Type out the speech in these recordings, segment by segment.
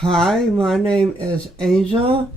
Hi, my name is Angel.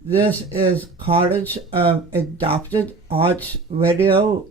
This is College of Adapted Arts Radio.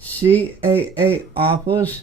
CAA offers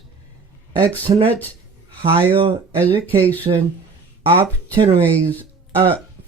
excellent higher education opportunities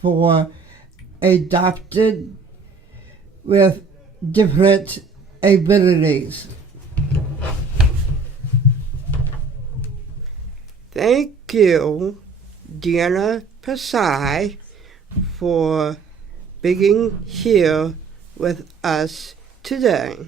for adopted with different abilities. Thank you, DeAnna Pursai, for being here with us today.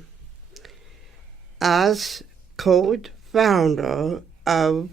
As co-founder of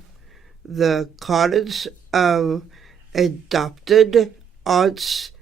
the College of Adapted Arts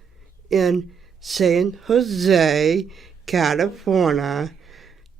in San Jose, California,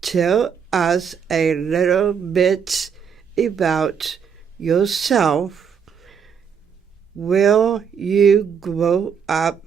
tell us a little bit about yourself, where you grew up,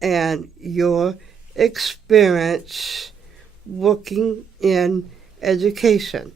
and your experience working in education.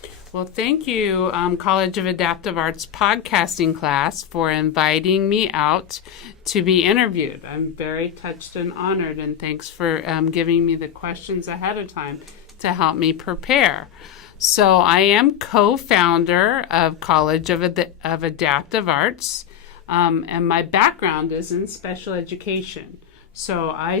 Well, thank you, College of Adaptive Arts podcasting class, for inviting me out to be interviewed. I'm very touched and honored, and thanks for giving me the questions ahead of time to help me prepare. So I am co-founder of College of Adaptive Arts, and my background is in special education. So I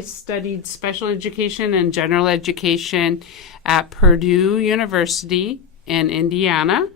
studied special education and general education at Purdue University in Indiana.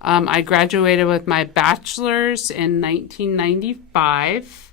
I graduated with my bachelor's in 1995.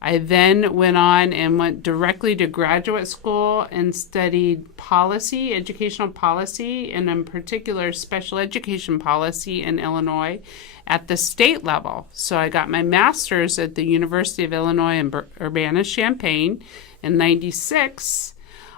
I then went on and went directly to graduate school and studied policy, educational policy, and in particular special education policy in Illinois at the state level. So I got my master's at the University of Illinois in Urbana-Champaign in 96.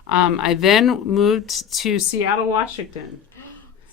I then moved to Seattle, Washington.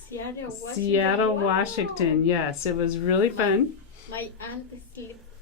Seattle, Washington. Yes, it was really fun. My aunt lives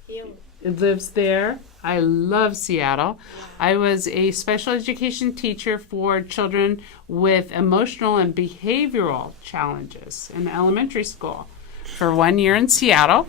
there. It lives there. I love Seattle. Wow. I was a special education teacher for children with emotional and behavioral challenges in elementary school for 1 year in Seattle.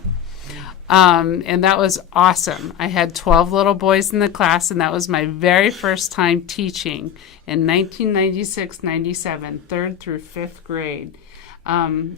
And that was awesome. I had 12 little boys in the class, and that was my very first time teaching in 1996-97, 3rd through 5th grade.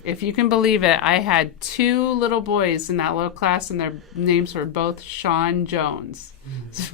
If you can believe it, I had 2 little boys in that little class, and their names were both Sean Jones.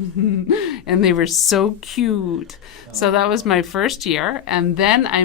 And they were so cute. So that was my first year. And then I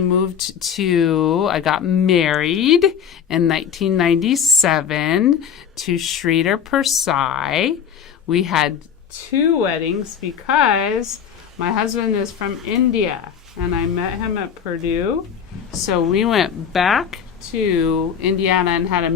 got married in 1997 to DeAnna Pursai. We had 2 weddings because my husband is from India, and I met him at Purdue. So we went back to Indiana and had a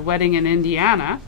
wedding in Indiana.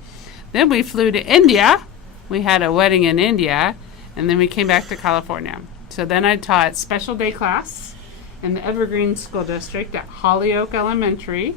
Then we flew to India. We had a wedding in India, and then we came back to California. So then I taught special day class in the Evergreen School District at Holyoke Elementary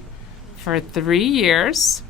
for 3 years.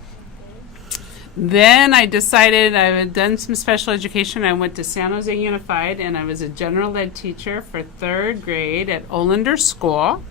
Then I decided I had done some special education. I went to San Jose Unified, and I was a general ed teacher for 3rd grade at Olander School.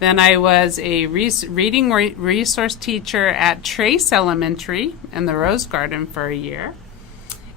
Then I was a reading resource teacher at Trace Elementary in the Rose Garden for a year.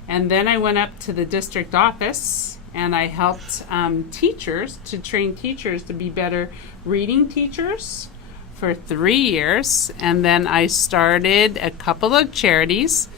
And then I went up to the district office, and I helped teachers to train teachers to be better reading teachers for 3 years. And then I started a couple of charities,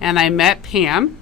and I met Pam.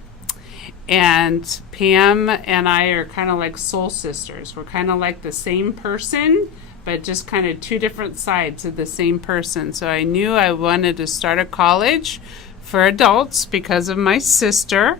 And Pam and I are kind of like soul sisters. We're kind of like the same person, but just kind of 2 different sides of the same person. So I knew I wanted to start a college for adults because of my sister,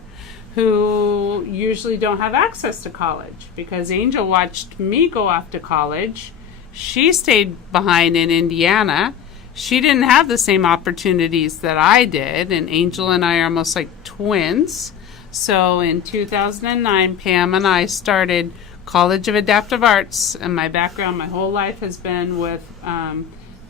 who usually don't have access to college, because Angel watched me go off to college. She stayed behind in Indiana. She didn't have the same opportunities that I did, and Angel and I are almost like twins. So in 2009, Pam and I started College of Adaptive Arts, and my background, my whole life has been with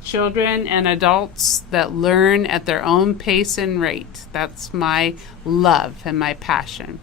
children and adults that learn at their own pace and rate. That's my love and my passion.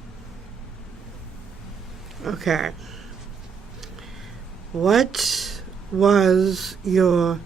Okay. What was your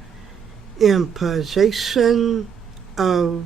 imposition of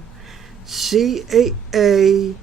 CAA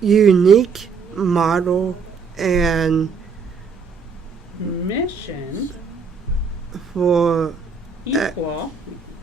unique model and Mission for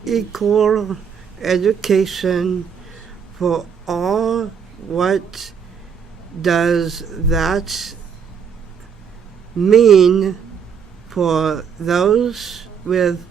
equal education for all. What does that mean for those with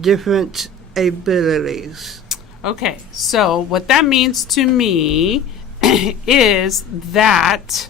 different abilities? Okay, so what that means to me is that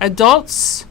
adults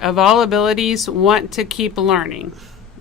of all abilities want to keep learning.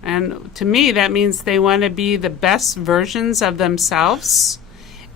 And to me, that means they want to be the best versions of themselves.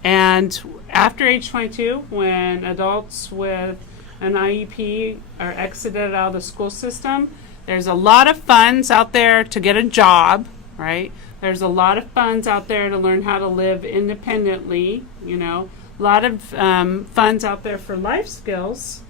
And after age 22, when adults with an IEP are exited out of the school system, there's a lot of funds out there to get a job, right? There's a lot of funds out there to learn how to live independently, a lot of funds out there for life skills.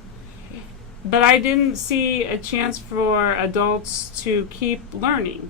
But I didn't see a chance for adults to keep learning,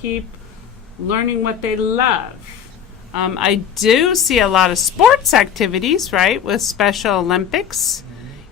keep learning what they love. I do see a lot of sports activities, right, with Special Olympics.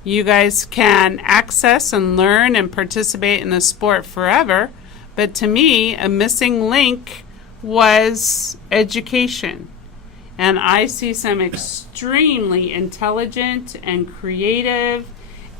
You guys can access and learn and participate in a sport forever. But to me, a missing link was education. And I see some extremely intelligent and creative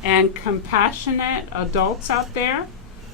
and compassionate adults out there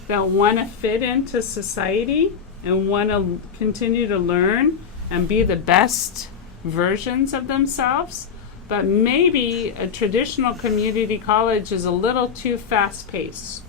that want to fit into society and want to continue to learn and be the best versions of themselves. But maybe a traditional community college is a little too fast-paced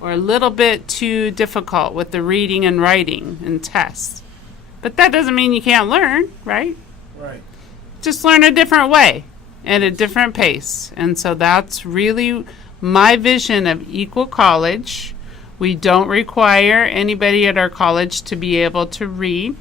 or a little bit too difficult with the reading and writing and tests. But that doesn't mean you can't learn, right? Right. Just learn a different way at a different pace. And so that's really my vision of equal college. We don't require anybody at our college to be able to read.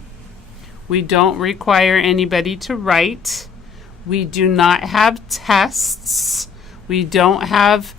We don't require anybody to write. We do not have tests. We don't have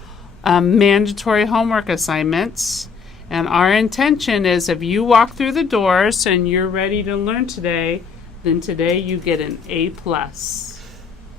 mandatory homework assignments. And our intention is if you walk through the doors and you're ready to learn today, then today you get an A+,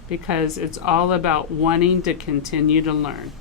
because it's all about wanting to continue to learn.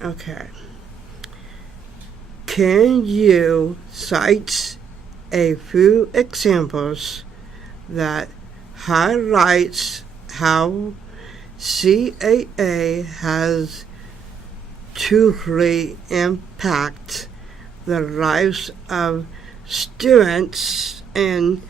Okay. Can you cite a few examples that highlights how CAA has truly impacted the lives of students and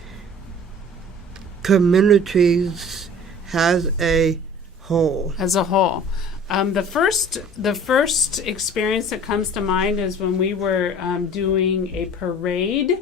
communities as a whole? As a whole. The first experience that comes to mind is when we were doing a parade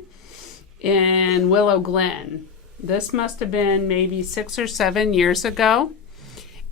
in Willow Glen. This must have been maybe 6 or 7 years ago.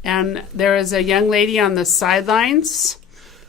And there was a young lady on the sidelines,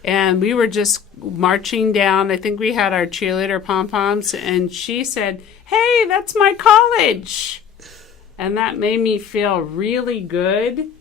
and we were just marching down. I think we had our cheerleader pom-poms, and she said, "Hey, that's my college." And that made me feel really good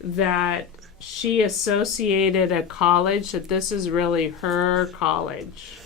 that she associated a college, that this is really her college.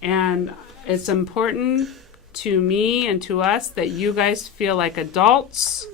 And it's important to me and to us that you guys feel like adults,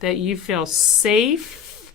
that you feel safe,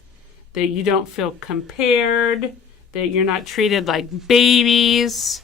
that you don't feel compared, that you're not treated like babies,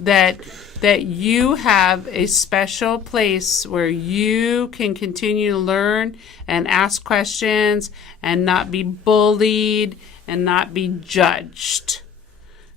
that you have a special place where you can continue to learn and ask questions and not be bullied and not be judged.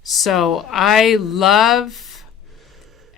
So I love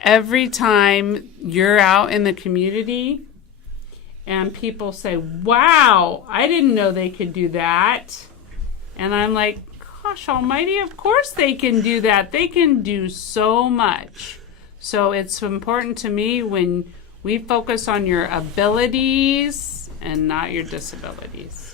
every time you're out in the community and people say, "Wow, I didn't know they could do that." And I'm like, gosh almighty, of course they can do that. They can do so much. So it's important to me when we focus on your abilities and not your disabilities.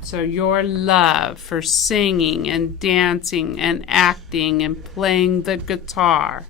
So your love for singing and dancing and acting and playing the guitar,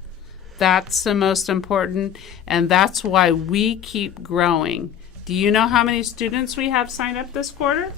that's the most important, and that's why we keep growing. Do you know how many students we have signed up this quarter?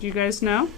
Do you guys know?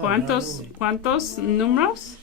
¿Cuántos números?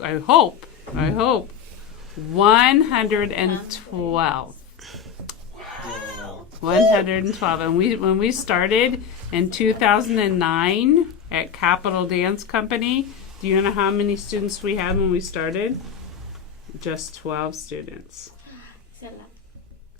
hope 112. 112. And when we started in 2009 at Capital Dance Company, do you know how many students we had when we started? Just 12 students. It's a lot.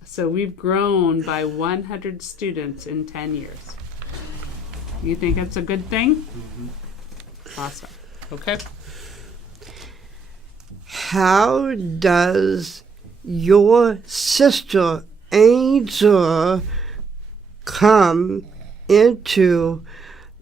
So we've grown by 100 students in 10 years. You think that's a good thing? Awesome. Okay. How does your sister Angel come into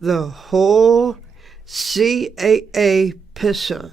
the whole CAA picture?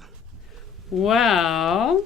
Well,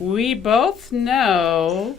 we both know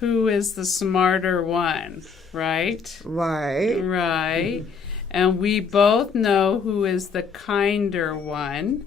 who is the smarter one, right? Right. Right. And we both know who is the kinder one,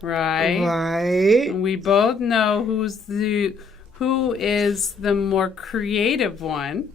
right? Right. And we both know who is the more creative one,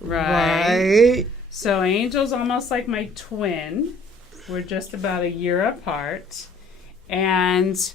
right? So Angel's almost like my twin. We're just about a year apart. And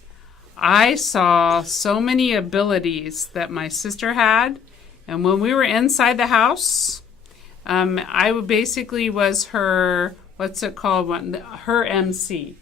I saw so many abilities that my sister had. And when we were inside the house, I basically was her, what's it called? Her MC.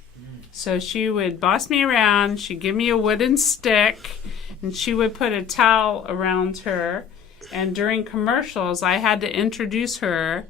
So she would boss me around. She'd give me a wooden stick. And she would put a towel around her. And during commercials, I had to introduce her.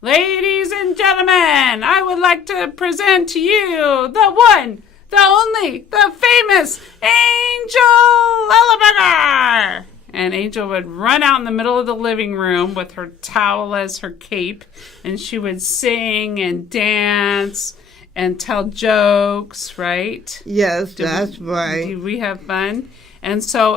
Ladies and gentlemen, I would like to present to you the one, the only, the famous Angel Elleberger. And Angel would run out in the middle of the living room with her towel as her cape. And she would sing and dance and tell jokes, right? Yes, that's right. Did we have fun? And so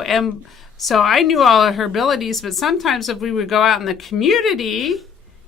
I knew all of her abilities, but sometimes if we would go out in the community,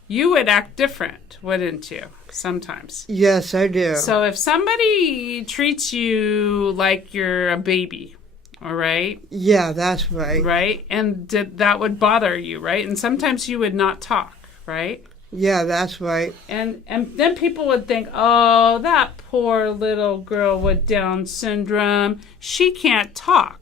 you would act different, wouldn't you? Sometimes. Yes, I do. So if somebody treats you like you're a baby, all right? Yeah, that's right. Right? And that would bother you, right? And sometimes you would not talk, right? Yeah, that's right. And then people would think, oh, that poor little girl with Down syndrome, she can't talk.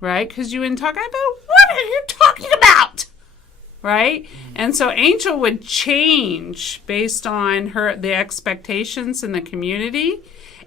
Right? Because you wouldn't talk. I go, what are you talking about? Right? And so Angel would change based on the expectations in the community.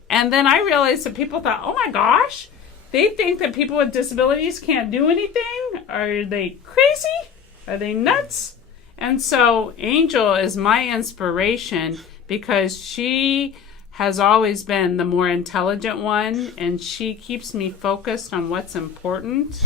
And then I realized that people thought, oh my gosh, they think that people with disabilities can't do anything? Are they crazy? Are they nuts? And so Angel is my inspiration because she has always been the more intelligent one, and she keeps me focused on what's important.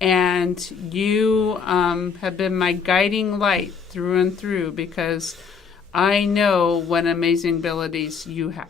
And you have been my guiding light through and through because I know what amazing abilities you have.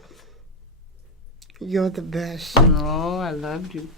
You're the best. Oh, I loved you.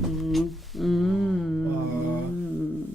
Mm. Mm.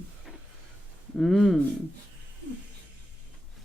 Mm.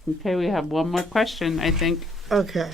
Okay, we have one more question, I think. Okay.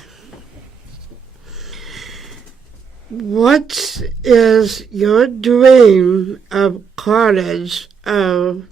What is your dream of college of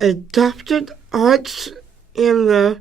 adapted arts in the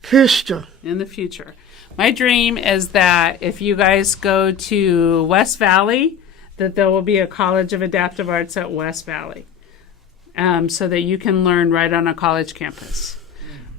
future? In the future. My dream is that if you guys go to West Valley, that there will be a College of Adaptive Arts at West Valley, so that you can learn right on a college campus.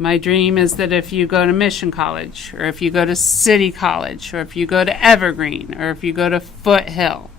My dream is that if you go to Mission College, or if you go to City College, or if you go to Evergreen, or if you go to Foothill,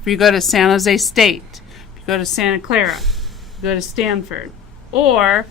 if you go to San Jose State, if you go to Santa Clara, if you go to Stanford, or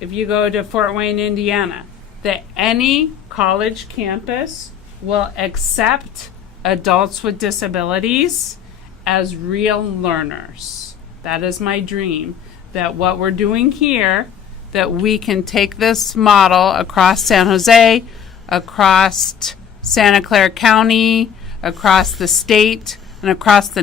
if you go to Fort Wayne, Indiana, that any college campus will accept adults with disabilities as real learners. That is my dream, that what we're doing here, that we can take this model across San Jose, across Santa Clara County, across the state, and across the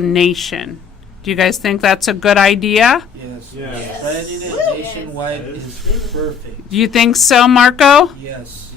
nation. Do you guys think that's a good idea? Yes. Spreading it nationwide is perfect. Do you think so, Marco? Yes.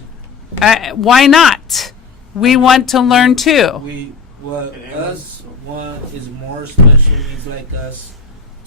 Why not? We want to learn too. Us want is more special needs like us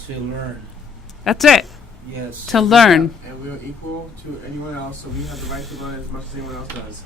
to learn. That's it. Yes. To learn. And we are equal to anyone else, so we have the right to learn as much as anyone else does.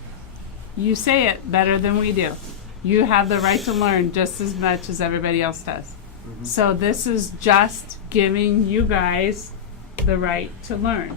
You say it better than we do. You have the right to learn just as much as everybody else does. So this is just giving you guys the right to learn.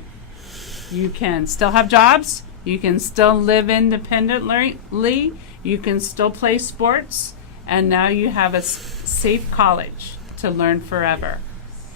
You can still have jobs. You can still live independently. You can still play sports. And now you have a safe college to learn forever.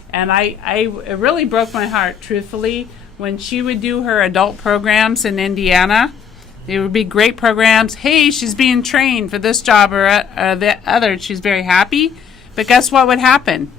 And it really broke my heart, truthfully, when she would do her adult programs in Indiana. They would be great programs. Hey, she's being trained for this job or the other. She's very happy. But guess what would happen?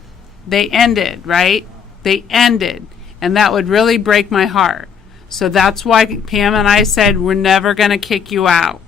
They ended, right? They ended. And that would really break my heart. So that's why Pam and I said, we're never going to kick you out.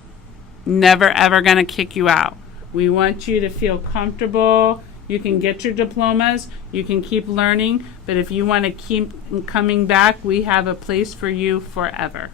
Never, ever going to kick you out. We want you to feel comfortable. You can get your diplomas. You can keep learning. But if you want to keep coming back, we have a place for you forever.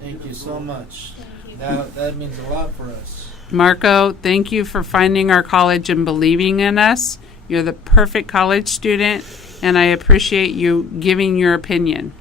Thank you so much. That means a lot for us. Marco, thank you for finding our college and believing in us. You're the perfect college student, and I appreciate you giving your opinion.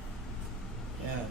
Yeah,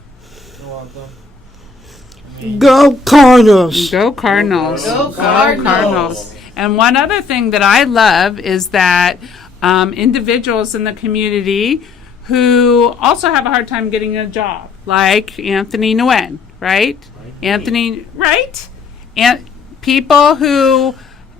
you're welcome. Go Cardinals! Go Cardinals. Go Cardinals. And one other thing that I love is that individuals in the community who also have a hard time getting a job, like Anthony Nguyen, right? Anthony, right? And people who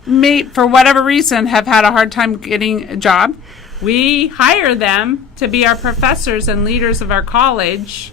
may, for whatever reason, have had a hard time getting a job, we hire them to be our professors and leaders of our college,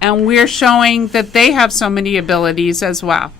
and we're showing that they have so many abilities as well.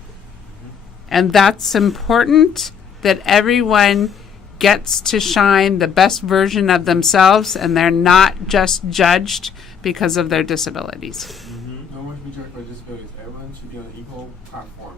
And that's important, that everyone gets to shine the best version of themselves, and they're not just judged because of their disabilities. No one should be judged by disabilities. Everyone should be on an equal platform.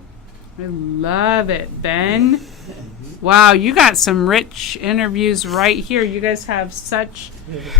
I love it, Ben. Wow, you got some rich interviews right here. You guys have such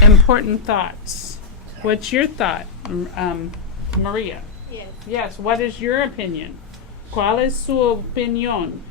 important thoughts. What's your thought, Maria? Yes. Yes, what is your opinion? ¿Cuál es su opinión?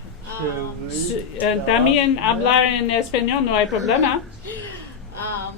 También hablar en español, no hay problema. I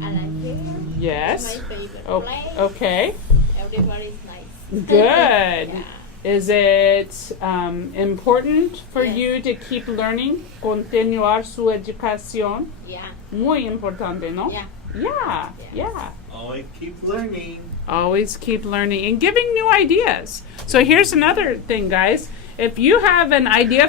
like it. Yes. My favorite Oh, place. okay. Everybody's nice. Good. Yeah. Is it important for Yes. you to keep learning? Continuar su educación? Yeah. Muy importante, ¿no? Yeah. Yeah, yeah. Always keep learning. Always keep learning and giving new ideas. So here's another thing, guys. If you have an idea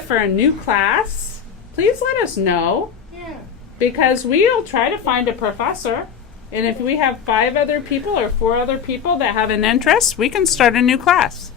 for a new class, please let us know. Yeah. Because we'll try to find a professor. And if we have 5 other people or 4 other people that have an interest, we can start a new class.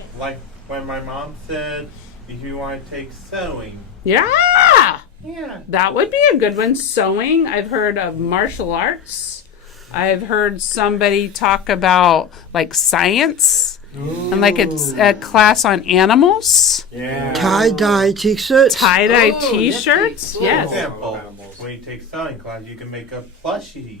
Like when my mom said, if you want to take sewing. Yeah! Yeah. That would be a good one. Sewing. I've heard of martial arts. I've heard somebody talk about like science. And like it's a class on animals. Yeah. Tie-dye t-shirts. Tie-dye Oh, t-shirts. For Yes. example, when you take sewing class, you can make a plushie.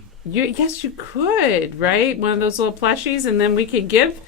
Yes, you could, right? One of those little plushies, and then we could give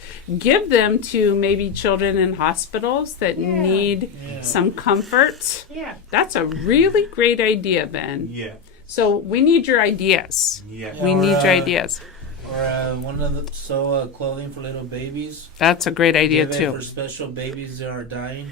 them to maybe children in hospitals that need some comfort. Yeah. That's a really great idea, Ben. Yeah. So we need your ideas. Yeah. We need your ideas. Or one of the clothing for little babies. That's a great idea Give it too. for special babies that are dying.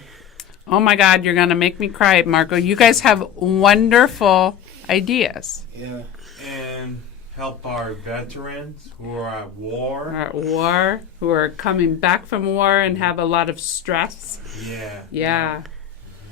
Oh my God, you're gonna make me cry, Marco. You guys have wonderful ideas. Yeah. And help our veterans who are at war. Or at war, who are coming back from war and have a lot of stress. Yeah. Yeah.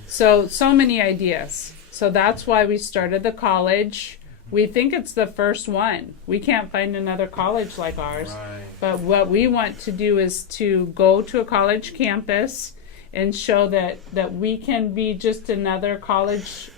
So many ideas. So that's why we started the college. We think it's the first one. We can't find another college like ours. Right. But what we want to do is to go to a college campus and show that we can be just another college,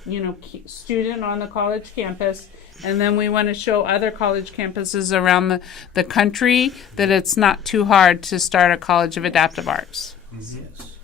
student on the college campus. And then we want to show other college campuses around the country that it's not too hard to start a college of adaptive arts. Yes.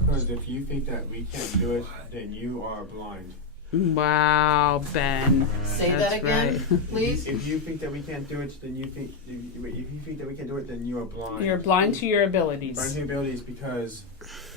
Because if you think that we can't do it, then you are blind. Wow, Ben. Say That's that again, right. please. If you think that we can't do it, then you think. If you think that we can do it, then you are blind. You're blind to your Blind abilities. to your abilities because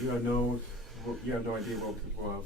you have no idea what people have.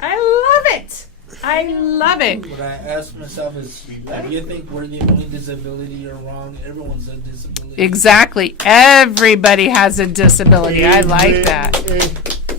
I love it. I love it. What I ask myself is, do you think we're the only disability or wrong? Everyone's a disability. Exactly. Everybody has a disability. I like that.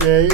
they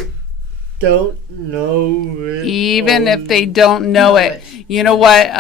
don't know it. Even if they don't know it. You know what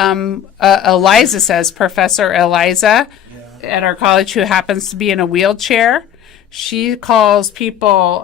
Eliza says, Professor Eliza at our college, who happens to be in a wheelchair, she calls people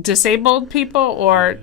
disabled people or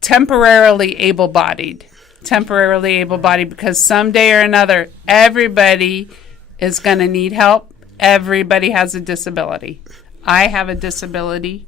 temporarily able-bodied. Temporarily able-bodied, because someday or another, everybody is going to need help. Everybody has a disability. I have a disability.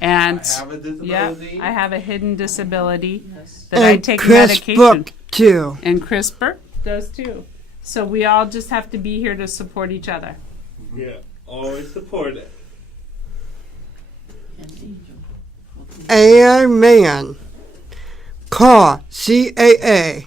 And I have a disability. yeah, I have a hidden disability that I take Chris medication. Book too. And CRISPR does too. So we all just have to be here to support each other. Yeah, always support it. Amen. Call CAA.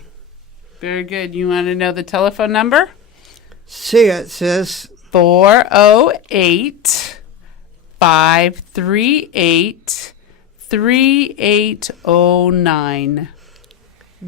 Very good. You want to know the telephone number? See it, sis. 408 538 3809.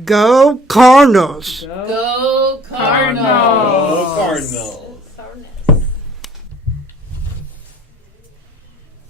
Go Cardinals. Go Cardinals. Go Cardinals. Soreness.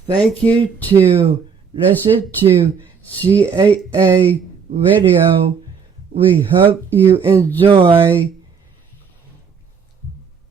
Thank you to listen to CAA Radio. We hope you enjoy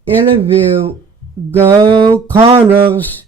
interview. Go Cardinals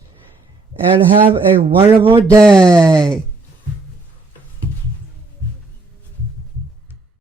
and have a wonderful day.